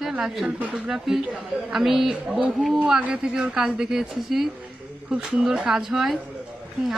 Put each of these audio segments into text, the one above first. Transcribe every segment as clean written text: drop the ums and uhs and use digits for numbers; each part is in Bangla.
লাইফস্টাইল ফটোগ্রাফি আমি বহু আগে থেকে ওর কাজ দেখে এসেছি। খুব সুন্দর কাজ হয়।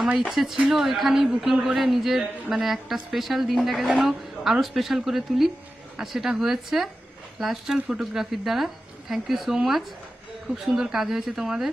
আমার ইচ্ছে ছিল এখানেই বুকিং করে নিজের মানে একটা স্পেশাল দিনটাকে যেন আরও স্পেশাল করে তুলি, আর সেটা হয়েছে লাইফস্টাইল ফটোগ্রাফির দ্বারা। Thank you so much. খুব সুন্দর কাজ হয়েছে তোমাদের।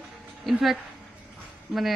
ইনফ্যাক্ট মানে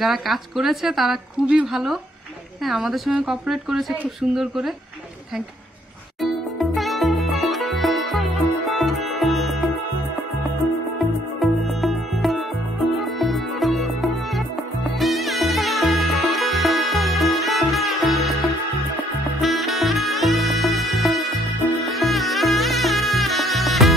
যারা কাজ করেছে তারা খুবই ভালো। হ্যাঁ, আমাদের সঙ্গে কোঅপারেট করেছে খুব সুন্দর করে। Thank you.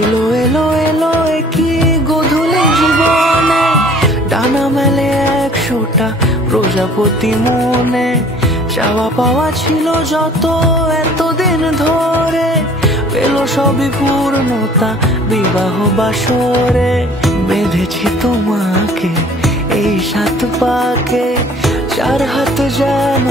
এলো এলো এলো কি গোধূলি জীবনে, ডানা মেলে 100টা প্রজাপতি মনে। চাওয়া পাওয়া ছিল যত এতদিন ধরে, পেল সবই পূর্ণতা বিবাহ বাসরে। বেঁধেছি তোমাকে এই 7 পাকে, 4 হাত যেন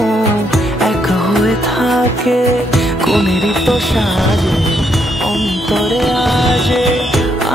এক হয়ে থাকে। কোনেরই তো সাজে অন্তরে আজে,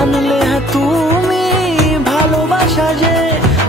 আনলে তুমি ভালোবাসা যে।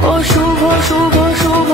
ও শুভ শুভ শুভ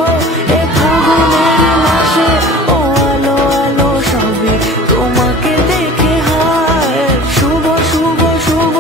এ ফাগুনের মাসে, ও আলো আলো সবে তোমাকে দেখে হায়। শুভ শুভ শুভ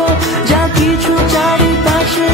যা কিছু চারিপাশে,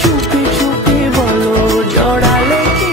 চুপি চুপি বলো জড়ালে কি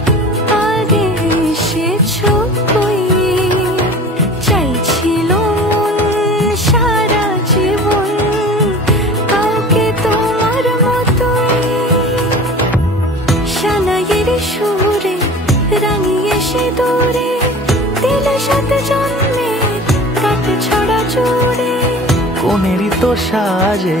কোনেরই তো সাজে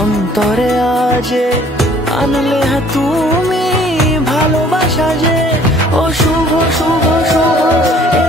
অন্তরে আজে, আনলে তুমি ভালোবাসা যে। ও শুভ শুভ শুভ এ